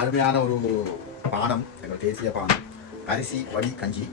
அருமையான ஒரு பானம், எங்கள் தேசிய பானம். அரிசி வடி கஞ்சி,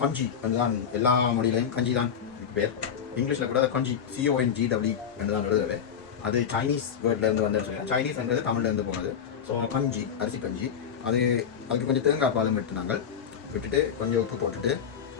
கஞ்சி என்றுதான் எல்லா மொழியிலையும் கஞ்சி தான் பேர். இங்கிலீஷில் கூட கஞ்சி CONGW என்று தான் எழுதுறது. அது சைனீஸ் வேர்ட்லேருந்து வந்து சொல்லுங்கள். சைனீஸ் என்றது தமிழ்லேருந்து போனது. ஸோ கஞ்சி, அரிசி கஞ்சி. அதுக்கு கொஞ்சம் தேங்காய் பாலும் விட்டுட்டு கொஞ்சம் உப்பு போட்டுட்டு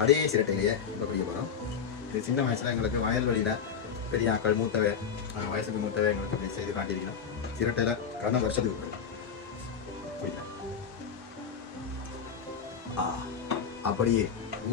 அதே சிரட்டையிலேயே இப்போ குடிக்க போகிறோம். இது சின்ன வயசில் எங்களுக்கு வயல்வெளியில் பெரிய ஆக்கள் மூத்தவை, வயசுக்கு மூத்தவை எங்களுக்கு அப்படி செய்து காட்டியிருக்கணும். சிரட்டையில் கடந்த வருஷத்துக்கு அப்படியே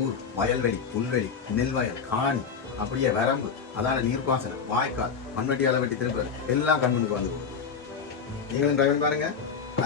ஊர், வயல்வெளி, புல்வெளி, நெல்வயல், காணி, அப்படியே வரம்பு, அதான நீர்ப்பாசனம், வாய்க்கால், மண்வெட்டியால் வெட்டி திருப்பது எல்லாம் கண்முனுக்கு வந்து போகும். நீங்களும் டிரைவர் பாருங்க.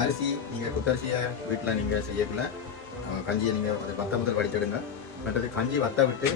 அரிசி நீங்கள் குத்தரிசியை வீட்டில் நீங்கள் செய்யக்குள்ள கஞ்சியை நீங்கள் அதை முதல் வடிச்சிடுங்க. மற்றது கஞ்சி வத்த விட்டு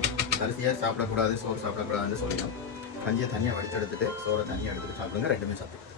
அரிசியை சாப்பிடக்கூடாது, சோறு சாப்பிடக்கூடாதுன்னு சொல்லிடும். கஞ்சியை தனியாக வடிச்செடுத்துட்டு சோறை தனியாக எடுத்துட்டு சாப்பிடுங்க. ரெண்டுமே சாப்பிடுங்க.